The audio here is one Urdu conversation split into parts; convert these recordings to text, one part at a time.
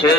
6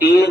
3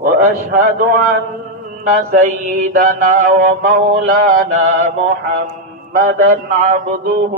وأشهد أن سيدنا ومولانا محمدا عبده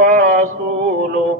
ورسوله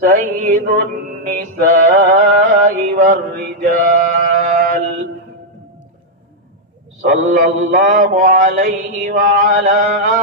سيد النساء والرجال صلى الله عليه وعلى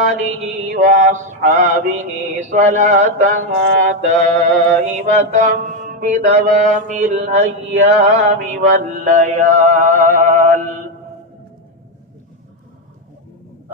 آله وأصحابه صلاة دائمة بدوام الأيام والليال.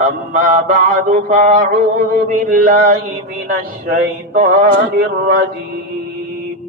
أما بعد فأعوذ بالله من الشيطان الرجيم.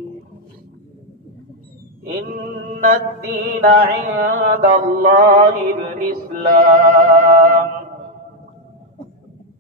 إن الدين عند الله الإسلام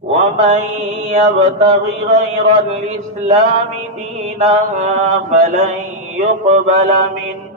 ومن يبتغ غير الإسلام دينا فلن يقبل منه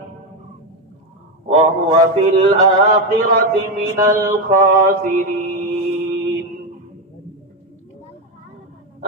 وهو في الآخرة من الخاسرين.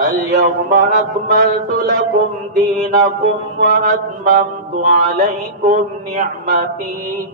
اليوم أكملت لكم دينكم وأتممت عليكم نعمتي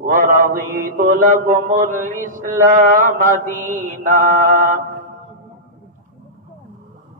ورضيت لكم الإسلام دينا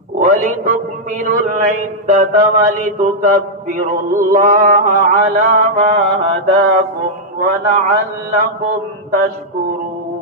ولتكملوا العدة ولتكبروا الله على ما هداكم ولعلكم تشكرون.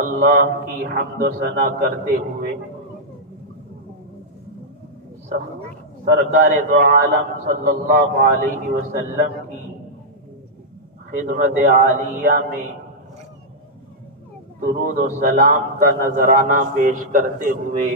اللہ کی حمد و ثنا کرتے ہوئے سرکار دو عالم صلی اللہ علیہ وسلم کی خدمت عالیہ میں درود و سلام کا نذرانہ پیش کرتے ہوئے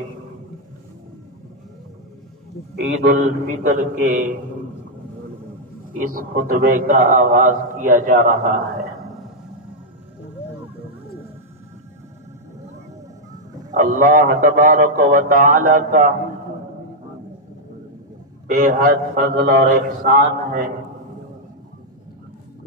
عید الفطر کے اس خطبے کا آغاز کیا جا رہا ہے۔ اللہ تبارک و تعالی کا بے حد فضل اور احسان ہے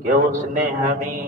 کہ اس نے ہمیں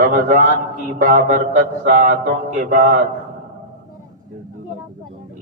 رمضان کی بابرکت ساعتوں کے بعد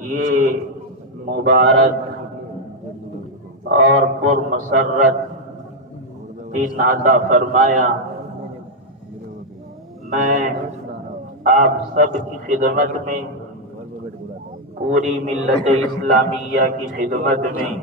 یہ مبارک اور پرمسرت دن عطا فرمایا۔ میں آپ سب کی خدمت میں، پوری ملت اسلامیہ کی خدمت میں،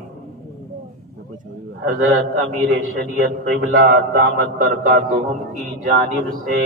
حضرت امیر شریعت قبلہ دامت برکاتہم کی جانب سے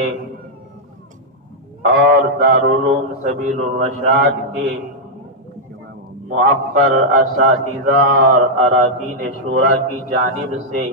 اور دارالعلوم سبیل الرشاد کے معقر اساتذہ اور اراکین شورا کی جانب سے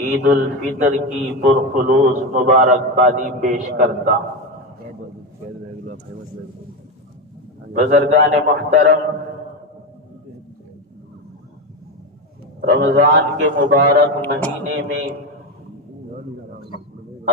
عید الفطر کی پرخلوص مبارکبادی پیش کرتا ہوں۔ بزرگان محترم، رمضان کے مبارک مہینے میں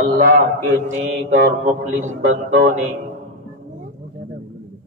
اللہ کے نیک اور مخلص بندوں نے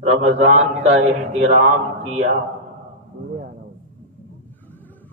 رمضان کا احترام کیا،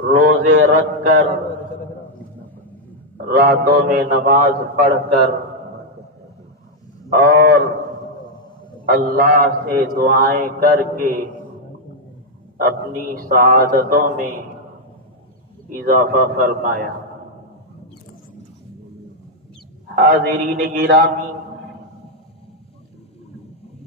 روزے رکھ کر، راتوں میں نماز پڑھ کر اور اللہ سے دعائیں کر کے اپنی سعادتوں میں اضافہ فرمایا۔ حاضرین گرامی،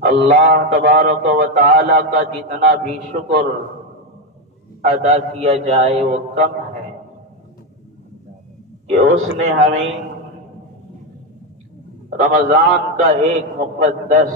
اللہ تبارک و تعالی کا جتنا بھی شکر ادا کیا جائے وہ کم ہے کہ اس نے ہمیں رمضان کا ایک مقدس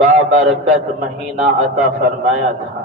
بابرکت مہینہ عطا فرمایا تھا،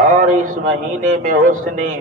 اور اس مہینے میں اس نے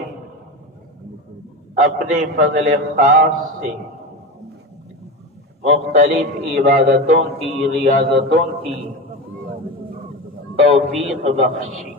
اپنے فضل خاص سے مختلف عبادتوں کی، ریاضتوں کی توفیق بخشی۔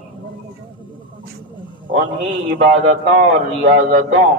انہی عبادتوں اور ریاضتوں،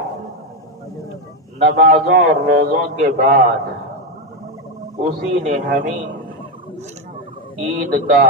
نمازوں اور روزوں کے بعد اسی نے ہمیں عید کا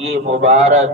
یہ مبارک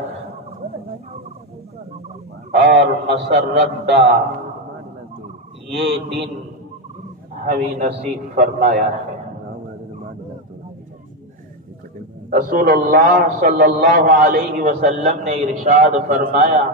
اور مسرت کا یہ دن ہمیں نصیب فرمایا ہے۔ رسول اللہ صلی اللہ علیہ وسلم نے ارشاد فرمایا،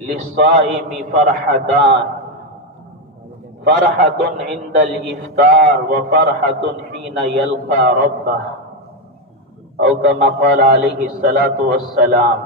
للصائم فرحتان، فرحۃ عند الافطار وفرحۃ حین یلقى ربہ، او کما قال علیہ الصلاۃ والسلام۔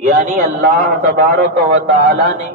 یعنی اللہ تبارک و تعالی نے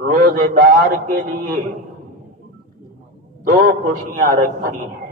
روزے دار کے لیے دو خوشیاں رکھی ہیں۔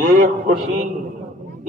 ایک خوشی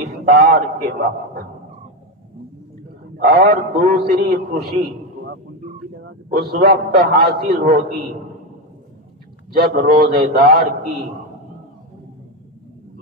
افطار کے وقت، اور دوسری خوشی اس وقت حاصل ہوگی جب روزے دار کی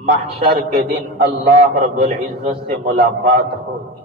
محشر کے دن اللہ رب العزت سے ملاقات ہوگی۔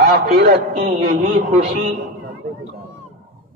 آخرت کی یہی خوشی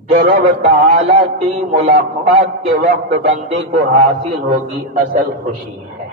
جو رب تعالی کی ملاقات کے وقت بندے کو حاصل ہوگی، اصل خوشی ہے،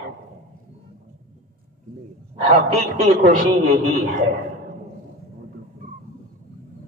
حقیقی خوشی یہی ہے۔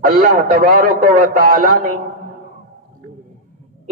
اللہ تبارک و تعالی نے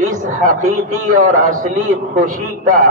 اس حقیقی اور اصلی خوشی کا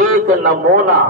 ایک نمونہ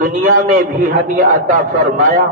دنیا میں بھی ہمیں عطا فرمایا،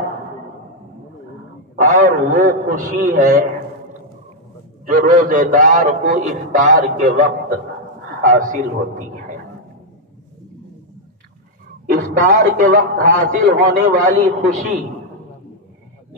اور وہ خوشی ہے جو روزے دار کو افطار کے وقت حاصل ہوتی ہے۔ افطار کے وقت حاصل ہونے والی خوشی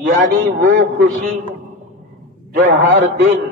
یعنی وہ خوشی جو ہر دن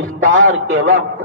افطار کے وقت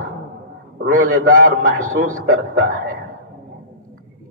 روزے دار محسوس کرتا ہے۔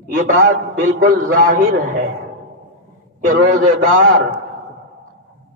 یہ بات بالکل ظاہر ہے کہ روزے دار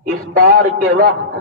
افطار کے وقت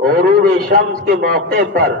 غروب شمس کے موقع پر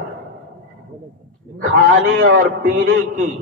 کھانے اور پینے کی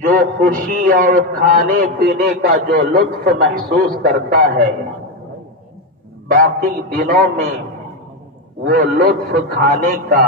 جو خوشی اور کھانے پینے کا جو لطف محسوس کرتا ہے، باقی دنوں میں وہ لطف کھانے کا،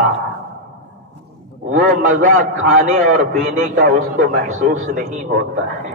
وہ مزہ کھانے اور پینے کا اس کو محسوس نہیں ہوتا ہے۔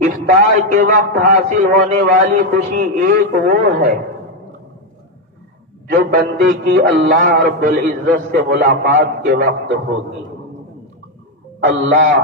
افطار کے وقت حاصل ہونے والی خوشی ایک وہ ہے جو بندے کی اللہ رب العزت سے ملاقات کے وقت ہوگی۔ اللہ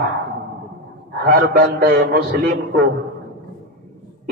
ہر بندے مسلم کو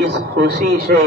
اس خوشی سے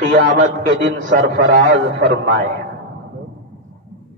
قیامت کے دن سرفراز فرمائے۔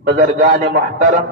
بزرگان محترم،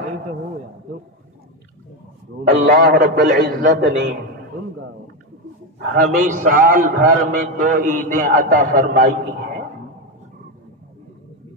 اللہ رب العزت نے ہمیں سال بھر میں 2 عیدیں عطا فرمائی ہیں۔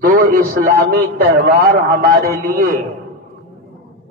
2 اسلامی تہوار ہمارے لیے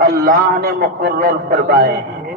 اللہ نے مقرر فرمائے ہیں۔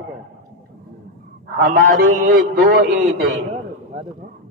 ہماری یہ 2 عیدیں،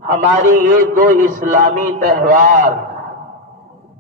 ہماری یہ 2 اسلامی تہوار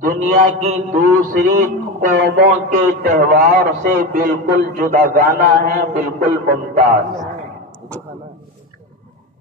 دنیا کی دوسری قوموں کے تہوار سے بالکل جداگانہ ہیں، بالکل ممتاز ہیں۔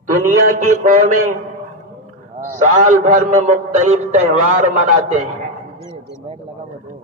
دنیا کی قومیں سال بھر میں مختلف تہوار مناتے ہیں۔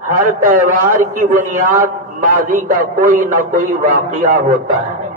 ہر تہوار کی بنیاد ماضی کا کوئی نہ کوئی واقعہ ہوتا ہے۔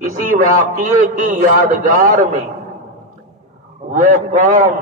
اسی واقعے کی یادگار میں وہ قوم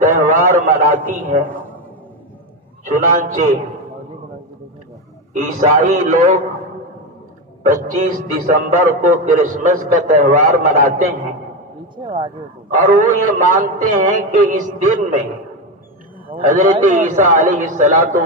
تہوار مناتی ہے۔ چنانچہ عیسائی لوگ 25 دسمبر کو کرسمس کا تہوار مناتے ہیں، اور وہ یہ مانتے ہیں کہ اس دن میں حضرت عیسیٰ علیہ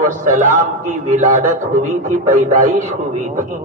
السلام کی ولادت ہوئی تھی، پیدائش ہوئی تھی۔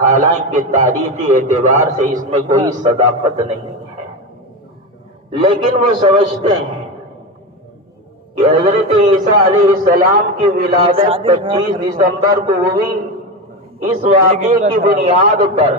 حالانکہ تاریخی اعتبار سے اس میں کوئی صداقت نہیں ہے، لیکن وہ سمجھتے ہیں کہ حضرت عیسیٰ علیہ السلام کی ولادت 25 دسمبر کو ہوئی۔ اس واقعے کی بنیاد پر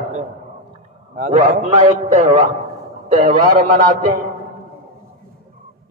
وہ اپنا ایک تہوار مناتے ہیں۔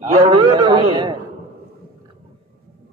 یہود بھی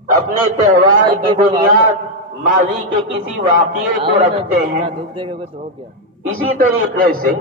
اپنے تہوار کی بنیاد ماضی کے کسی واقعے کو رکھتے ہیں۔ اسی طریقے سے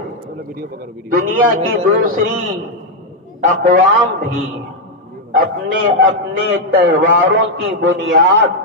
دنیا کی دوسری اقوام بھی اپنے اپنے تہواروں کی بنیاد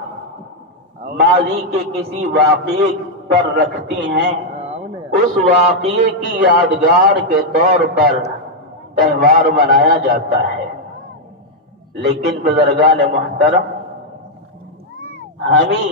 ماضی کے کسی واقعے پر رکھتی ہیں۔ اس واقعے کی یادگار کے طور پر تہوار منایا جاتا ہے۔ لیکن بزرگان محترم، ہمیں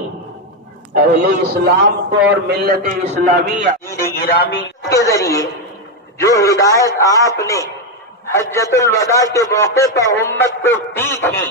اہل اسلام کو اور ملت اسلامی گرامی کے ذریعے جو ہدایت آپ نے حجۃ الوداع کے موقع پر امت کو دی تھی،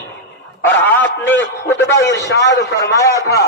اور آپ نے خطبہ ارشاد فرمایا تھا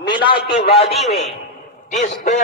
مینا کی وادی میں، جس کو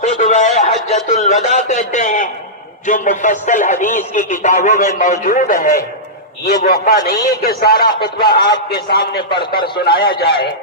خطبہ حجۃ الوداع کہتے ہیں، جو مفصل حدیث کی کتابوں میں موجود ہے۔ یہ موقع نہیں ہے کہ سارا خطبہ آپ کے سامنے پڑھ کر سنایا جائے۔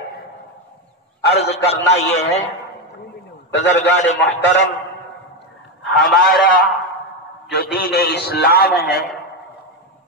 عرض کرنا یہ ہے بزرگان محترم، ہمارا جو دین اسلام ہے،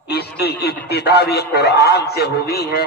اس کی ابتدا بھی قرآن سے ہوئی ہے،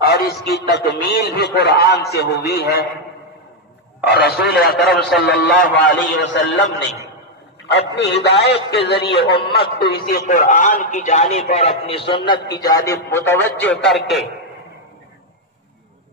اور اس کی تکمیل بھی قرآن سے ہوئی ہے۔ اور رسول اکرم صلی اللہ علیہ وسلم نے اپنی ہدایت کے ذریعے امت کو اسی قرآن کی جانب اور اپنی سنت کی جانب متوجہ کر کے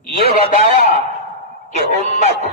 یہ بتایا کہ امت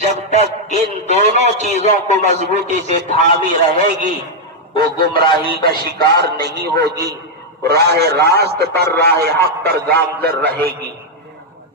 جب تک ان دونوں چیزوں کو مضبوطی سے تھامی رہے گی، وہ گمراہی کا شکار نہیں ہوگی، راہ راست پر، راہ حق پر گامزن رہے گی۔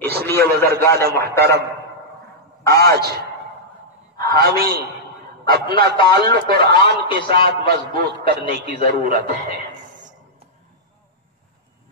اس لیے بزرگان محترم، آج ہمیں اپنا تعلق قرآن کے ساتھ مضبوط کرنے کی ضرورت ہے۔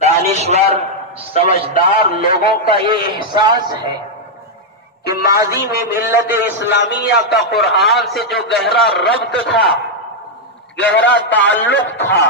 دانشور سمجھدار لوگوں کا یہ احساس ہے کہ ماضی میں ملت اسلامیہ کا قرآن سے جو گہرا ربط تھا، گہرا تعلق تھا،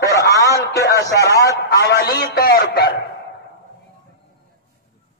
قرآن کے اثرات عملی طور پر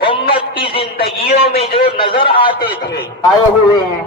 امت کی زندگیوں میں جو نظر آتے تھے آئے ہوئے ہیں۔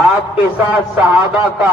آپ کے ساتھ صحابہ کا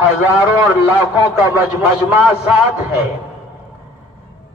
ہزاروں اور لاکھوں کا مجمع ساتھ ہے،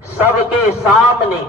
سب کے سامنے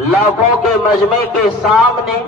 لاکھوں کے مجمع کے سامنے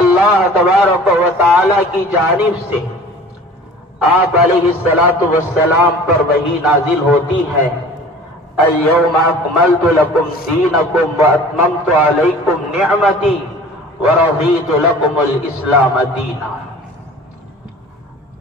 اللہ تبارک و تعالی کی جانب سے آپ علیہ الصلاۃ والسلام پر وحی نازل ہوتی ہے، اليوم اکملت لکم دینکم واتممت علیکم نعمتی ورضیت لکم الاسلام دینا۔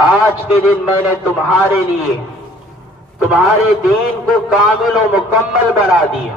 آج کے دن میں نے تمہارے لیے تمہارے دین کو کامل و مکمل بنا دیا،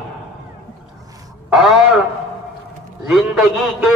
اور زندگی کے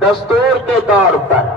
دستور کے طور پر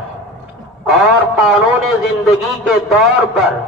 اور قانون زندگی کے طور پر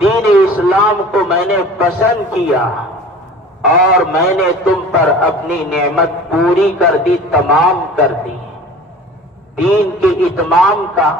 دین اسلام کو میں نے پسند کیا، اور میں نے تم پر اپنی نعمت پوری کر دی، تمام کر دی۔ دین کے اتمام کا،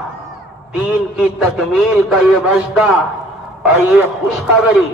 دین کی تکمیل کا یہ مژدہ اور یہ خوشخبری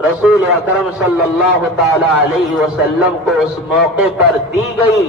رسول اکرم صلی اللہ تعالی علیہ وسلم کو اس موقع پر دی گئی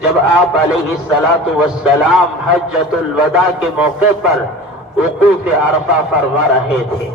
جب آپ علیہ الصلاۃ والسلام حجۃ الوداع کے موقع پر وقوف عرفہ فرما رہے تھے۔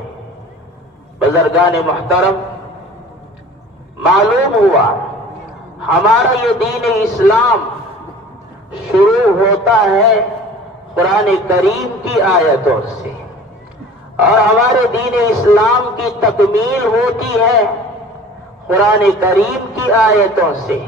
بزرگان محترم، معلوم ہوا ہمارا یہ دین اسلام شروع ہوتا ہے قرآن کریم کی آیتوں سے، اور ہمارے دین اسلام کی تکمیل ہوتی ہے قرآن کریم کی آیتوں سے۔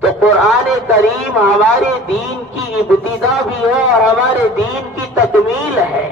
تو قرآن کریم ہمارے دین کی ابتدا بھی ہے اور ہمارے دین کی تکمیل ہے۔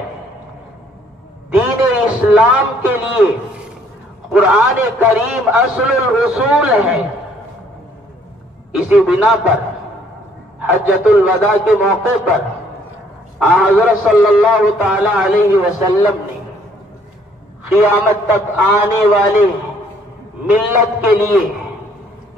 دین اسلام کے لیے قرآن کریم اصل الاصول ہے۔ اسی بنا پر حجۃ الوداع کے موقع پر حضرت صلی اللہ تعالی علیہ وسلم نے قیامت تک آنے والے ملت کے لیے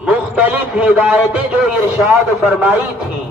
مختلف ہدایتیں جو ارشاد فرمائی تھیں،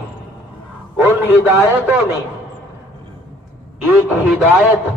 ان ہدایتوں میں ایک ہدایت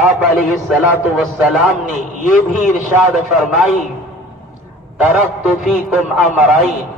آپ علیہ الصلاۃ والسلام نے یہ بھی ارشاد فرمائی، ترکت فیکم امرین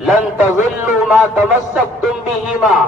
لن تضلوا ما تمسکتم بہما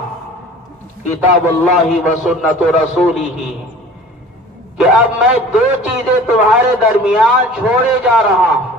کتاب اللہ و سنت رسولہ، کہ اب میں دو چیزیں تمہارے درمیان چھوڑے جا رہا ہوں،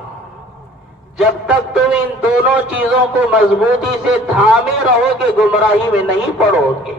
جب تک تم ان دونوں چیزوں کو مضبوطی سے تھامے رہو گے گمراہی میں نہیں پڑو گے۔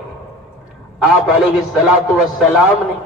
آپ علیہ الصلاۃ والسلام نے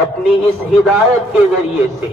اپنی اس ہدایت کے ذریعے سے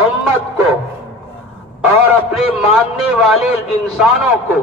امت کو اور اپنے ماننے والے انسانوں کو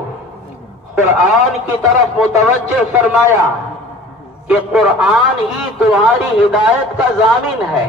قرآن کی طرف متوجہ فرمایا کہ قرآن ہی تمہاری ہدایت کا ضامن ہے،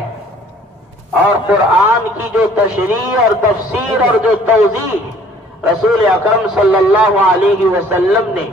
اور قرآن کی جو تشریح اور تفسیر اور جو توضیح رسول اکرم صلی اللہ علیہ وسلم نے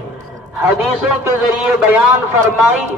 حدیثوں کے ذریعے بیان فرمائی،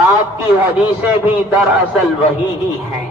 آپ کی حدیثیں بھی دراصل وہی ہی ہیں۔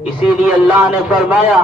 اسی لیے اللہ نے فرمایا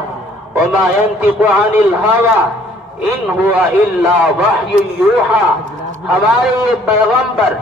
وَمَا يَنْطِقُ عَنِ الْهَوَىٰ إِنْ هُوَ إِلَّا وَحْيٌ يُوحَىٰ، ہمارے یہ پیغمبر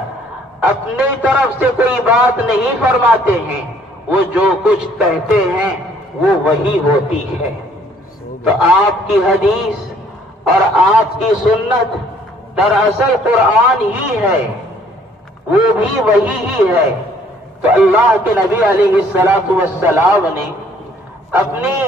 اپنی طرف سے کوئی بات نہیں فرماتے ہیں، وہ جو کچھ کہتے ہیں وہ وہی ہوتی ہے۔ تو آپ کی حدیث اور آپ کی سنت دراصل قرآن ہی ہے، وہ بھی وہی ہی ہے۔ تو اللہ کے نبی علیہ الصلاۃ والسلام نے اپنی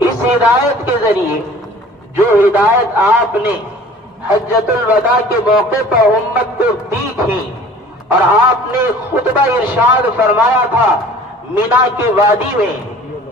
اس ہدایت کے ذریعے جو ہدایت آپ نے حجۃ الوداع کے موقع پر امت کو دی تھی، اور آپ نے خطبہ ارشاد فرمایا تھا مینا کی وادی میں،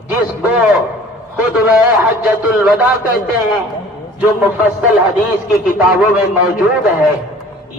جس کو خطبہ حجۃ الوداع کہتے ہیں، جو مفصل حدیث کی کتابوں میں موجود ہے۔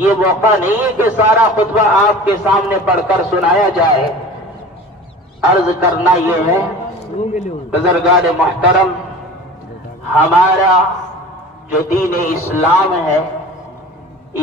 یہ موقع نہیں ہے کہ سارا خطبہ آپ کے سامنے پڑھ کر سنایا جائے۔ عرض کرنا یہ ہے بزرگان محترم، ہمارا جو دین اسلام ہے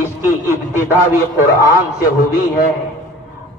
اس کی ابتدا بھی قرآن سے ہوئی ہے،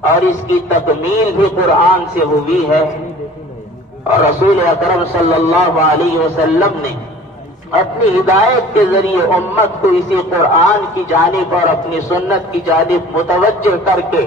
اور اس کی تکمیل بھی قرآن سے ہوئی ہے، اور رسول اکرم صلی اللہ علیہ وسلم نے اپنی ہدایت کے ذریعے امت کو اسی قرآن کی جانب اور اپنی سنت کی جانب متوجہ کر کے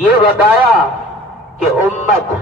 یہ بتایا کہ امت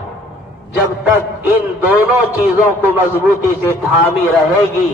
جب تک ان دونوں چیزوں کو مضبوطی سے تھامی رہے گی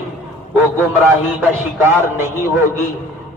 وہ گمراہی کا شکار نہیں ہوگی،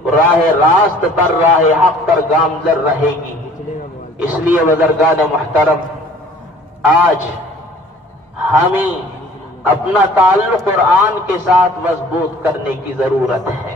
راہ راست پر، راہ حق پر گامزن رہے گی۔ اس لیے بزرگان محترم، آج ہمیں اپنا تعلق قرآن کے ساتھ مضبوط کرنے کی ضرورت ہے۔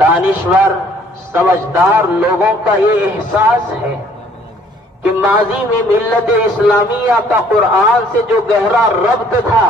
دانشور سمجھدار لوگوں کا یہ احساس ہے کہ ماضی میں ملت اسلامیہ کا قرآن سے جو گہرا ربط تھا،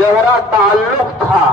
گہرا تعلق تھا،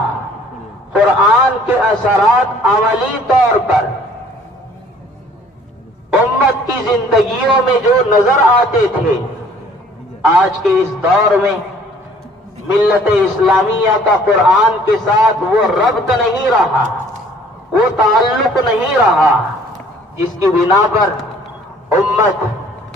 قرآن کے اثرات عملی طور پر امت کی زندگیوں میں جو نظر آتے تھے، آج کے اس دور میں ملت اسلامیہ کا قرآن کے ساتھ وہ ربط نہیں رہا، وہ تعلق نہیں رہا، جس کی بنا پر امت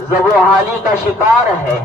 ذب و حالی کا شکار ہے،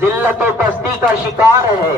ذلت و پستی کا شکار ہے۔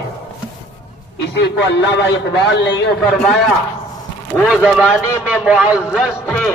اسی کو علامہ اقبال نے یوں فرمایا، وہ زمانے میں معزز تھے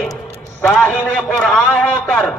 صاحب قرآن ہو کر،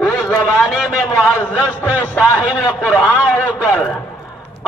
وہ زمانے میں معزز تھے صاحب قرآن ہو کر،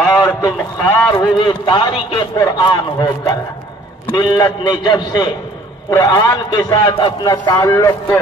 اور تم خوار ہوئے تارک قرآن ہو کر۔ ملت نے جب سے قرآن کے ساتھ اپنا تعلق کو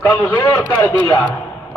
کمزور کر دیا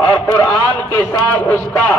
اور قرآن کے ساتھ اس کا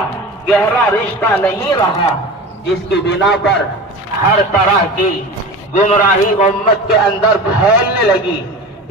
گہرا رشتہ نہیں رہا، جس کی بنا پر ہر طرح کی گمراہی امت کے اندر پھیلنے لگی،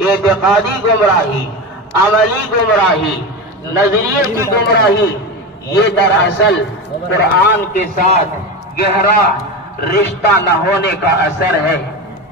اعتقادی گمراہی، عملی گمراہی، نظریے کی گمراہی، یہ دراصل قرآن کے ساتھ گہرا رشتہ نہ ہونے کا اثر ہے۔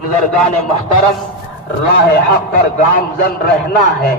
بزرگان محترم، راہ حق پر گامزن رہنا ہے،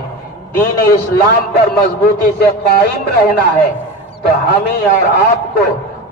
دین اسلام پر مضبوطی سے قائم رہنا ہے، تو ہمیں اور آپ کو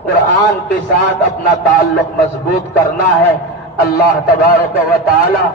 قرآن کے ساتھ اپنا تعلق مضبوط کرنا ہے۔ اللہ تبارک و تعالی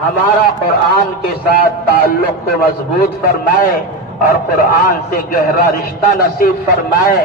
ہمارا قرآن کے ساتھ تعلق کو مضبوط فرمائے اور قرآن سے گہرا رشتہ نصیب فرمائے،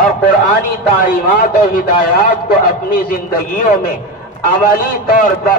اور قرآنی تعلیمات و ہدایات کو اپنی زندگیوں میں عملی طور پر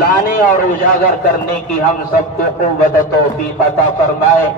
لانے اور اجاگر کرنے کی ہم سب کو قوت و توفیق عطا فرمائے۔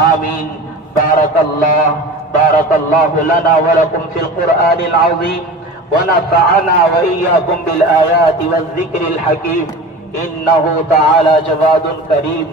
آمین۔ بارک اللہ لنا ولکم فی القرآن العظیم ونفعنا وإياكم بالآيات والذكر الحكيم إنه تعالى جواد كريم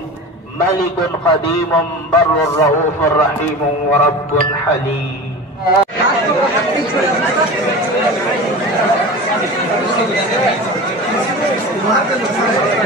ملك قديم بر رؤوف رحيم ورب حليم۔ Gracias.